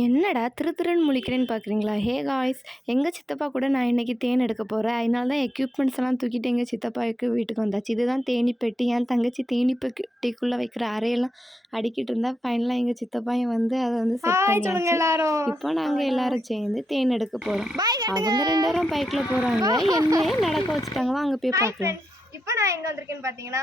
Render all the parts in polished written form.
என்னடா திருன்னு முழிக்கிறேன்னு பார்க்குறீங்களா? ஹே காய்ஸ், எங்கள் சித்தப்பா கூட நான் இன்றைக்கி தேன் எடுக்க போகிறேன். அதனால தான் எக்யூப்மெண்ட்ஸ் எல்லாம் தூக்கிட்டு எங்கள் சித்தப்பாவுக்கு வீட்டுக்கு வந்தாச்சு. இதுதான் தேனி பெட்டி. என் தங்கச்சி தேனி பெட்டிக்குள்ளே வைக்கிற அறையெல்லாம் அடிக்கிட்டு இருந்தால் ஃபைனலாக எங்கள் சித்தப்பாயும் வந்து அதை வந்து செட் பண்ணியாச்சு. இப்போ நாங்கள் எல்லாரும் சேர்ந்து தேன் எடுக்க போகிறோம். அவங்க 2 பேரும் பைக்கில் போகிறாங்க. என்னையே நடக்க வச்சுட்டாங்களா, அங்கே போய் பார்க்கலாம். இப்போ நான் எங்கே வந்திருக்கேன்னு பார்த்தீங்கன்னா,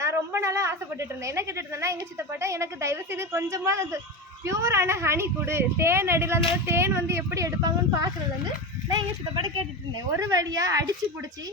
நான் ரொம்ப நாளாக ஆசைப்பட்டுட்டு இருந்தேன். என்ன கேட்டுட்டு இருந்தேன்னா, எங்கள் சித்தப்பாட்ட எனக்கு தயவு செய்து கொஞ்சமாக அது பியூரான ஹனி கொடு, தேன் அடியில் இருந்தாலும் தேன் வந்து எப்படி எடுப்பாங்கன்னு பார்க்குறது வந்து நான் எங்கள் சித்தப்பாட்ட கேட்டுட்டு இருந்தேன். ஒரு வழியாக அடித்து பிடிச்சி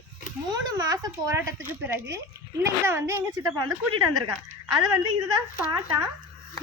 3 மாத போராட்டத்துக்கு பிறகு இன்னைக்கு தான் வந்து எங்கள் சித்தப்பா வந்து கூட்டிகிட்டு வந்திருக்கான். அது வந்து இதுதான் ஸ்பாட்டா.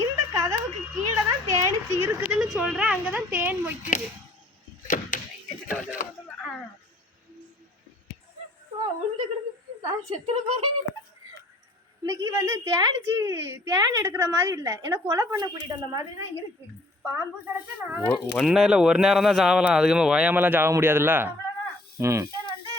இந்த கதவுக்கு கீழே தான் தேனிச்சு இருக்குதுன்னு சொல்கிறேன். அங்கே தான் தேன் மொய்க்குது. இன்னைக்கு வந்து தேன் எடுக்கிற மாதிரி இல்லை, ஏன்னா கொலை பண்ண கூட்டிட்டு வந்த மாதிரி தான் இருக்கு. பாம்பு கிடைச்சா ஒன்னும் இல்லை, ஒரு நேரம் தான் சாவலாம், அதுக்கு ஓயாமலாம் சாக முடியாதுல்ல. வந்து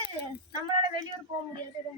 நம்மளால வெளியூர் போக முடியாது.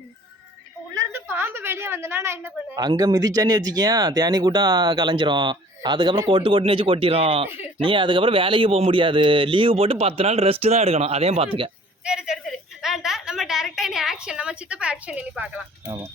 இப்போ உள்ள இருந்து பாம்பு வெளியே வந்தனா நான் என்ன பண்ணுவேன்? அங்கே மிதிச்சானி வச்சுக்கேன், தேனி கூட்டம் கலைஞ்சிரும். அதுக்கப்புறம் கொட்டுன்னு வச்சு கொட்டிடும். நீ அதுக்கப்புறம் வேலைக்கு போக முடியாது. லீவு போட்டு 10 நாள் ரெஸ்ட் தான் எடுக்கணும். அதையும் பார்த்துக்க. சரி வேண்டாம், நம்ம டைரக்டா இனி ஆக்ஷன், நம்ம சித்தப்பா ஆக்ஷன் இனி பார்க்கலாம். ஆமா,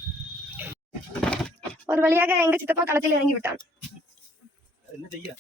ஒரு வழியாக எங்க சித்தப்பா களத்தில் இறங்கி விட்டான். என்ன செய்ய?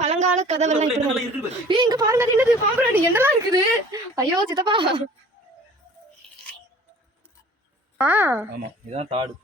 பழங்கால கதவெல்லாம் இங்க பாருங்க, என்னது பாம்புராணி என்னெல்லாம் இருக்குது. ஐயோ சித்தப்பா. ஆமா, இதான் தாடு.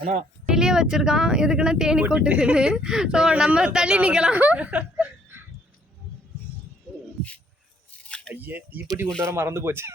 ஆனா வெளியே வச்சிருக்கான், எதுக்குன்னா தேனி கொட்டுதுன்னு. சோ நம்ம தள்ளி நிக்கலாம். ஐயே, தீப்பெட்டி கொண்டு வர மறந்து போச்சு.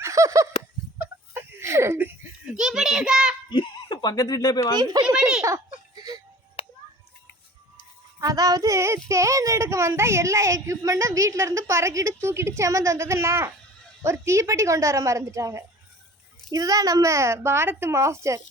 பக்கத்து வீட்லயே போய் வாங்க. அதாவது தேன் எடுக்க வந்தா எல்லா எக்யூப்மெண்ட்டும் வீட்டுல இருந்து பறக்கிட்டு தூக்கிட்டு செமந்து வந்தது. நான் ஒரு தீப்பெட்டி கொண்டு வர மறந்துட்டாங்க. இதுதான் நம்ம பாரத் மாஸ்டர்.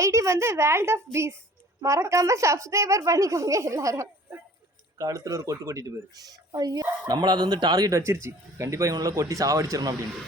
ஐடி வந்து வேர்ல்ட் ஆஃப் பீஸ். மறக்காம சப்ஸ்கிரைபர் பண்ணிக்கோங்க எல்லாரும். கழுத்துல ஒரு கொட்டிட்டு போயிரு. ஐயோ, நம்மள அது வந்து டார்கெட் வச்சிருச்சு. கண்டிப்பா இவங்கள கொட்டி சாவடிச்சிடணும் அப்படின்ட்டு.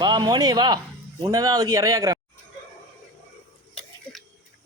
வா மோனி வா, உன்னதான் அதுக்கு இறையாக்குறேன்.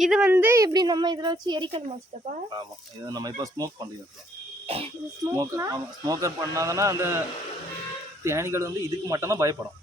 இது வந்து இப்படி நம்ம இதுல வச்சு எரிக்கணுமா சித்தப்பா? ஆமா, இது நம்ம இப்போ ஸ்மோக் பண்ணிருக்கோம். ஸ்மோக்கர் பண்ணாதனா அந்த தேனிகள் வந்து இதுக்கு மட்டும் தான் பயப்படும்.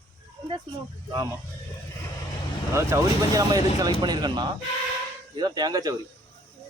இந்த ஸ்மோக். ஆமா, அதாவது சௌரி பஞ்சு நம்ம எதுக்கு செலக்ட் பண்ணியிருக்கோம்னா, இதுதான் தேங்காய் சௌரி.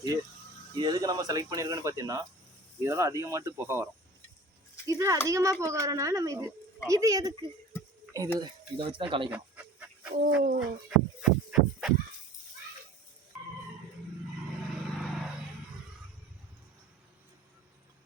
இது எதுக்கு நம்ம செலக்ட் பண்ணியிருக்கோன்னு பார்த்தீங்கன்னா, இதெல்லாம் அதிகமாட்டு புகை வரும். இது அதிகமா புகை வரனா நம்ம இது எதுக்கு? இதை வச்சு தான் கலைக்கணும். ஓ,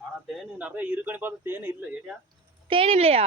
ஆனா தேன் நிறைய இருக்குன்னு பார்த்தா தேன் இல்லை. ஏடியா தேன் இல்லையா?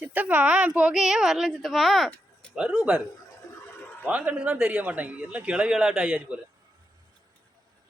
சித்தப்பா புகையே வரல சித்தப்பா. வரும் பாரு, வாங்கன்னு தான் தெரிய மாட்டாங்க. எல்லாம் கிளவியலாட்ட ஆயாச்சு போல.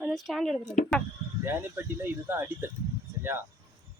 அந்த ஸ்டாண்ட் எடுத்துட்டு தேனி பெட்டியில இதுதான் அடித்தட்டு. சரியா?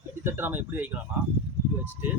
அடித்தட்டு நம்ம எப்படி வைக்கலாம்னா, இப்படி வச்சுட்டு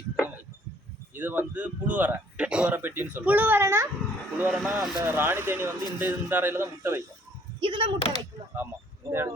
இப்படி வைக்கணும். இது வந்து புழுவரை பெட்டின்னு சொல்லுவோம். புழுவரைனா அந்த ராணி தேனி வந்து இந்த அறையில தான் முட்டை வைக்கும். இதுல முட்டை வைக்கணும். ஆமா,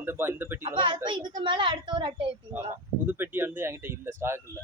இந்த பெட்டியில தான். அப்ப இதுக்கு மேல அடுத்த ஒரு அட்டை வைப்பீங்களா? புது பெட்டி வந்து என்கிட்ட இல்ல, ஸ்டாக் இல்ல.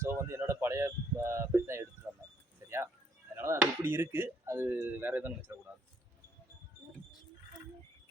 ஸோ வந்து என்னோட பழைய பெட்டி தான் எடுத்துட்டு வந்தேன். சரியா? அதனால அது இப்படி இருக்கு, அது வேற எதுவும் நினைச்சிடக்கூடாது.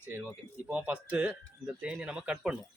சரி, ஓகே. இப்போ ஃபர்ஸ்ட் இந்த தேனியை நம்ம கட் பண்ணுவோம்.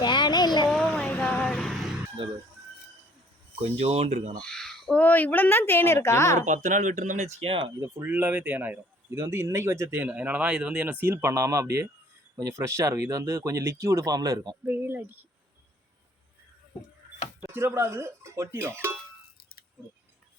தேனே இல்ல. ஓ மை காட், இந்த கொஞ்சோண்டு இருக்கானா. ஓ இவ்வளவு தான் தேன் இருக்கா? ஒரு 10 நாள் விட்டுருந்தோம்னு வச்சுக்கேன், இது ஃபுல்லாவே தேன் ஆயிரும். இது வந்து இன்னைக்கு வச்ச தேன், அதனால தான் இது வந்து என்ன சீல் பண்ணாம அப்படியே கொஞ்சம் ஃப்ரெஷ்ஷா இருக்கும். இது வந்து கொஞ்சம் லிக்யூட் ஃபார்ம்ல இருக்கும். வெயில் அடிக்கு வச்சிடக்கூடாது, கொட்டிடும்.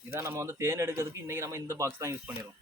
இதான் நம்ம வந்து தேன் எடுக்கிறதுக்கு இன்னைக்கு நம்ம இந்த பாக்ஸ் தான் யூஸ் பண்ணிடுறோம்.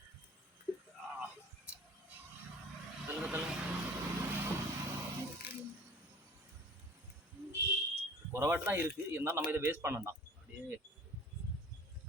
குறைவாட்டு தான் இருக்கு, இருந்தாலும் நம்ம இதை வேஸ்ட் பண்ணலாம்.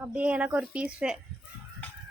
அப்படியே எனக்கு ஒரு பீஸ்.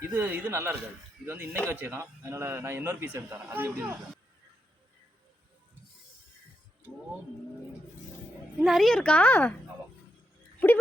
இது நல்லா இருக்காது. இது வந்து இன்னைக்கு வச்சேதான், அதனால நான் இன்னொரு பீஸ் எடுத்துறேன். அது எப்படி இருக்கு? நிறைய இருக்கா? புடி.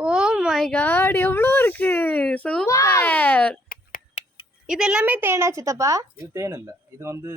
ஓ மை காட், எவ்வளோ இருக்கு. சூப்பர். இது எல்லாமே தேனா சித்தப்பா? இது தேன் இல்ல, இது வந்து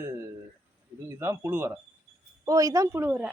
இதுதான் புழுவரை. ஓ, இதான் புழுவரை.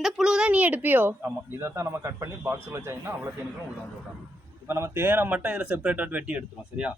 இந்த புழு தான் நீ எடுப்பியோ? ஆமாம், இதை தான் நம்ம கட் பண்ணி பாக்ஸில் வச்சாங்கன்னா அவ்வளோ தேனீக்களும் உள்ள வந்து விட்டாங்க. இப்போ நம்ம தேனை மட்டும் இதில் செப்பரேட்டாக வெட்டி எடுத்துருவோம். சரியா,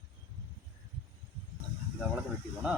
இதை அவ்வளோதான் வெட்டிடுவோம்னா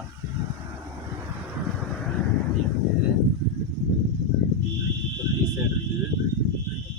பீஸ் எடுத்து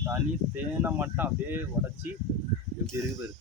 தனி தேனை மட்டும் அப்படியே உடச்சி எப்படி இருக்கு பாரு.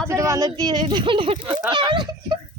அந்த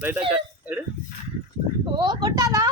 லைட்டாக எடு. ஓ கொட்டாதா?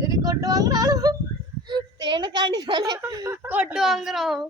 சரி கொட்டு வாங்கினாலும் தேனுக்காண்டி தானே கொட்டு வாங்குறோம்.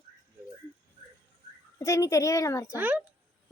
நீ தெரியவே இல்லை மறைச்சா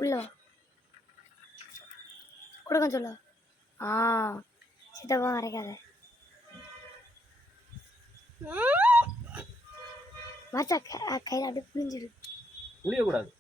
உள்ள கொடுக்க சொல்ல. சித்தப்பா மறைக்காத மறைச்சா கையில் அப்படியே புரிஞ்சிடு. புளியக்கூடாது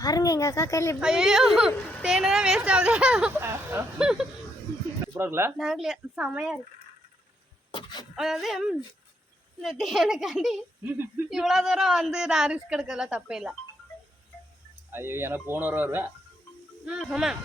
பாருங்க எங்க அக்கா கையில். ஐயோ தேனை தான் வேஸ்ட் ஆகுது. சூப்பராக இருக்குல்ல? நாங்களே செமையா இருக்கு. அதாவது இந்த தேனுக்காண்டி இவ்வளோ தூரம் வந்து நான் ரிஸ்க் எடுக்கிறதுல தப்பே இல்லை. ஐயோ, எனக்கு போன வர வருவேன். ஆமாம்,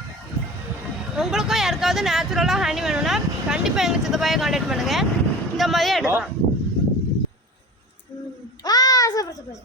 உங்களுக்கும் யாருக்காவது நேச்சுரலாக ஹனி வேணும்னா கண்டிப்பாக எங்கள் சித்தப்பாயை கான்டாக்ட் பண்ணுங்க. இந்த மாதிரியே எடுக்கலாம். Super super.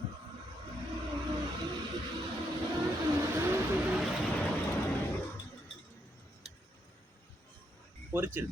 பொரிச்சிரு,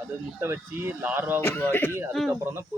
அது முட்டை வச்சு லார்வா உருவாகி அதுக்கப்புறம் தான்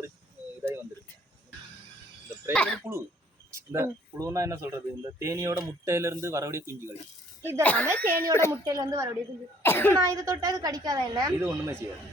இதாகி வந்துருக்கு. இந்த பிரேம் புழு, இந்த புழுன்னா என்ன சொல்றது, இந்த தேனியோட முட்டையிலிருந்து வரக்கூடிய குஞ்சுகள். இதெல்லாமே தேனியோட முட்டையில இருந்து வரக்கூடிய குஞ்சு. இப்போ நான் இதை தொட்டா இது கடிக்காத என்ன? இது ஒண்ணுமே செய்யாது.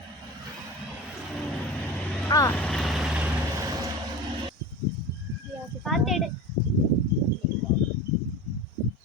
பாத்தேடு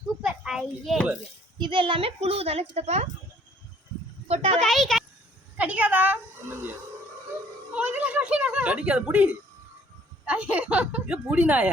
சூப்பர். ஐயே இது எல்லாமே புழு தானே சித்தப்பா? கொட்டாத. கடிக்காதா? ஒண்ணும் செய்யாது. ஓ இதுல கடிக்காதா? கடிக்காது, புடி. இது புடி நாய.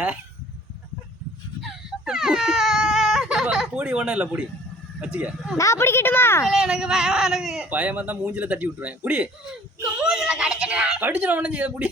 புடி ஒண்ணும் இல்ல, புடி வச்சுக்க. நான் பிடிக்கட்டுமா? எனக்கு பயமா இருக்கு. பயமா தான் மூஞ்சில தட்டி விட்டுருவேன். புடி. கடிச்சிடும் ஒண்ணும் செய்யாது, புடி.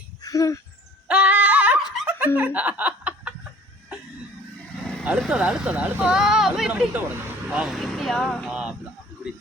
அடுத்தது அடுத்தது அடுத்தது அடுத்த முட்டை உடனே இப்படியா? அப்படிதான், புடி.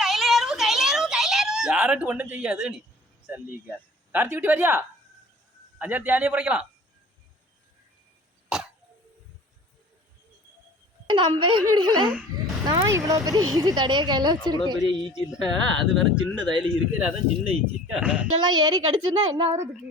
கையில ஏறும் கையில ஏறும் கையில ஏறும். யார்ட்டு ஒண்ணும் செய்யாது நீ சல்லிக்க. கார்த்தி விட்டு வரியா? அஞ்சாறு தியானியே படைக்கலாம். நம்பவே முடியல. நான் இவ்வளவு பெரிய ஈச்சி தடைய கையில வச்சிருக்கேன். பெரிய ஈச்சி இல்ல, அது வேற சின்ன தையில இருக்கு. அதான் சின்ன ஈச்சி. இதெல்லாம் ஏறி கடிச்சுன்னா என்ன ஆகுறதுக்கு?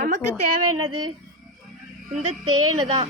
நமக்கு தேவை என்னது? இந்த தேனு தான்.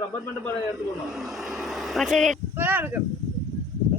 ரப்பர் பேண்ட் பாரு எடுத்துக்கணும். சூப்பரா இருக்கு.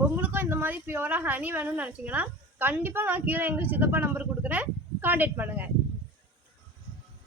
உங்களுக்கும் இந்த மாதிரி பியூரா ஹனி வேணும்னு நினைச்சீங்கன்னா கண்டிப்பா நான் கீழே எங்க சித்தப்பா நம்பர் கொடுக்குறேன், கான்டாக்ட் பண்ணுங்க.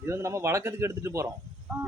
இது வந்து நம்ம வழக்கத்துக்கு எடுத்துட்டு போறோம்.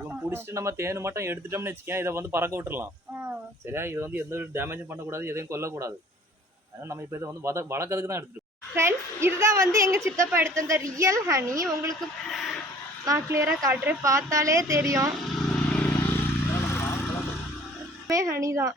இவன் பிடிச்சிட்டு நம்ம தேனு மட்டும் எடுத்துட்டோம்னு வச்சுக்கேன், இதை வந்து பறக்க விட்டுறலாம். சரியா, இது வந்து எந்த டேமேஜும் பண்ணக்கூடாது, எதையும் கொல்லக்கூடாது. அதனால நம்ம இப்போ இதை வந்து வளர்க்கறதுக்கு தான் எடுத்துட்டு. ஃப்ரெண்ட்ஸ், இதுதான் வந்து எங்க சித்தப்பா எடுத்த அந்த ரியல் ஹனி. உங்களுக்கு நான் கிளியரா காட்டுறேன், பார்த்தாலே தெரியும். ஹனி தான்.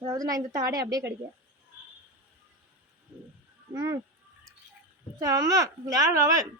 அதாவது நான் இந்த தாடை அப்படியே கடிக்கிறேன். செம்ம லெவல்.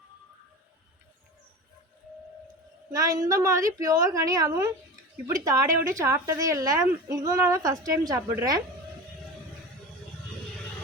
நான் இந்த மாதிரி பியோர் ஹனி அதுவும் இப்படி தாடையோட சாப்பிட்டதே இல்லை. இதுவும் நான் ஃபர்ஸ்ட் டைம் சாப்பிட்றேன்.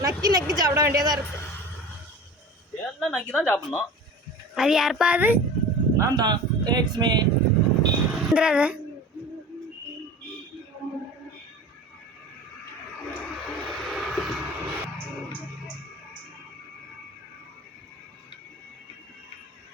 நக்கி நக்கி சாப்பிட வேண்டியதாக இருக்கு. எல்லாம் நக்கி தான் சாப்பிடணும். அது யாருப்பா? அது நான் தான். It's me.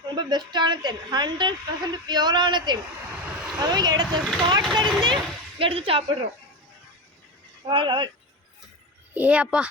ரொம்ப பெஸ்ட்டான தேன், 100% பியூரான தேன். அதுவும் எடுத்து ஸ்பாட்ல இருந்து எடுத்து சாப்பிட்றோம். ஏ அப்பா,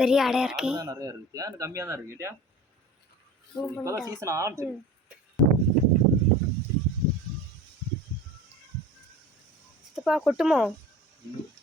பெரிய அடையா இருக்கு. நிறைய இருக்கு, தேன் கம்மியாக தான் இருக்கு. கேட்டியா, இப்போதான் சீசன் ஆரம்பிச்சு. சித்தப்பா கொட்டுமோ?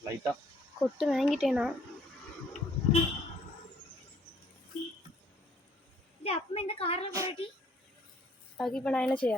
லைட்டா கொட்டு வாங்கிட்டேனா? இந்த கார்ல போராட்டி அது இப்போ நான் என்ன செய்ய?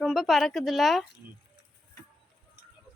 ரொம்ப பறக்குதுல்ல.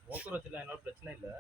போக்குவரத்துல என்னோட பிரச்சனை இல்லை.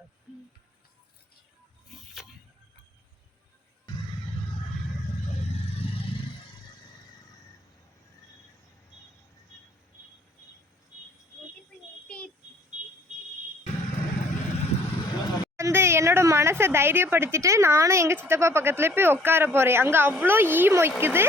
என்னோட மனசை தைரியப்படுத்திட்டு நானும் எங்கள் சித்தப்பா பக்கத்தில் போய் உட்கார போகிறேன். அங்கே அவ்வளோ ஈ மொய்க்குது.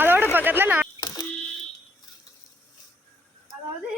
அதோட பக்கத்தில் நான் அதாவது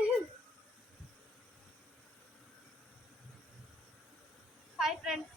ஹாய் ஃப்ரெண்ட்ஸ்.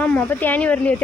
ஆமாம், அப்போ தேனி வரலையோ?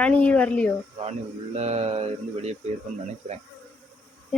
ராணி வரலையோ? ராணி உள்ளே இருந்து வெளியே போயிருக்கோன்னு நினைக்கிறேன்.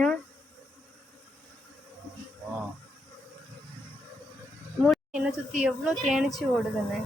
ஏன் என்னை சுற்றி எவ்வளோ தேனிச்சு ஓடுதுன்னு.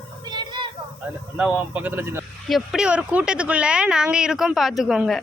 அதில் என்ன பக்கத்தில் சின்ன எப்படி ஒரு கூட்டத்துக்குள்ளே நாங்கள் இருக்கோம் பார்த்துக்கோங்க.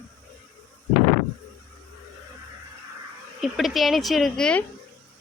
இப்படி தேனிச்சு இருக்கு,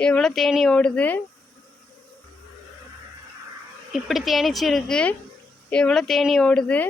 எவ்வளோ தேனி ஓடுது. இப்படி தேனிச்சு இருக்கு, எவ்வளோ தேனி ஓடுது.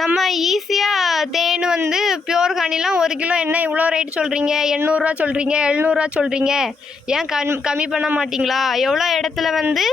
நம்ம ஈஸியாக தேன் வந்து பியூர் ஹனிலாம் 1 கிலோ என்ன இவ்வளோ ரேட் சொல்கிறீங்க? 800 சொல்கிறீங்க, 700 சொல்கிறீங்க. ஏன் கம்மி பண்ண மாட்டிங்களா? எவ்வளோ இடத்துல வந்து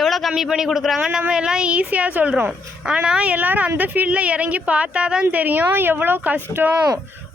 எவ்வளோ கம்மி பண்ணி கொடுக்குறாங்க. நம்ம எல்லாம் ஈஸியாக சொல்கிறோம். ஆனால் எல்லோரும் அந்த ஃபீல்டில் இறங்கி பார்த்தா தான் தெரியும் எவ்வளோ கஷ்டம்.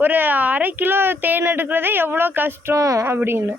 ஒரு 1/2 கிலோ தேன் எடுக்கிறதே எவ்வளோ கஷ்டம் அப்படின்னு.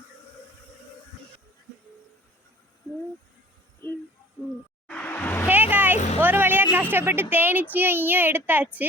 ஹே காய்ஸ், ஒரு வழியாக கஷ்டப்பட்டு தேனிச்சியும் ஈயும் எடுத்தாச்சு.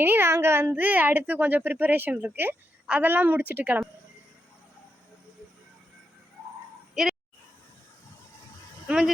இனி நாங்கள் வந்து அடுத்து கொஞ்சம் ப்ரிப்பரேஷன் இருக்குது, அதெல்லாம் முடிச்சுட்டு கிளம்ப.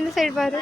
இந்த சைடு பாரு,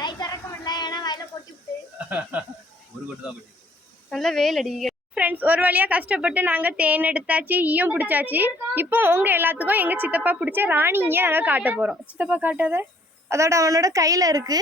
நல்ல வேலடி. ஃப்ரெண்ட்ஸ், ஒரு வழியாக கஷ்டப்பட்டு நாங்கள் தேன் எடுத்தாச்சு, ஈயும் பிடிச்சாச்சு. இப்போ உங்கள் எல்லாத்துக்கும் எங்கள் சித்தப்பா பிடிச்ச ராணி ஈயை நாங்கள் காட்ட போகிறோம். சித்தப்பா காட்டாத, அதோட அவனோட கையில் இருக்குது.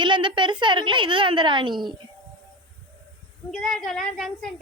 இல்ல இந்த பெருசா இருக்குல்ல, இதுதான் அந்த ராணி. இங்கதான் இருக்கல ஜங்ஷன்.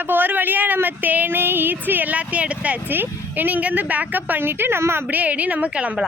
அப்போ ஒரு வழியா நம்ம தேன் ஈச்சி எல்லாத்தையும் எடுத்தாச்சு. இனி இங்கேருந்து பேக்கப் பண்ணிட்டு நம்ம அப்படியே நம்ம கிளம்பலாம்.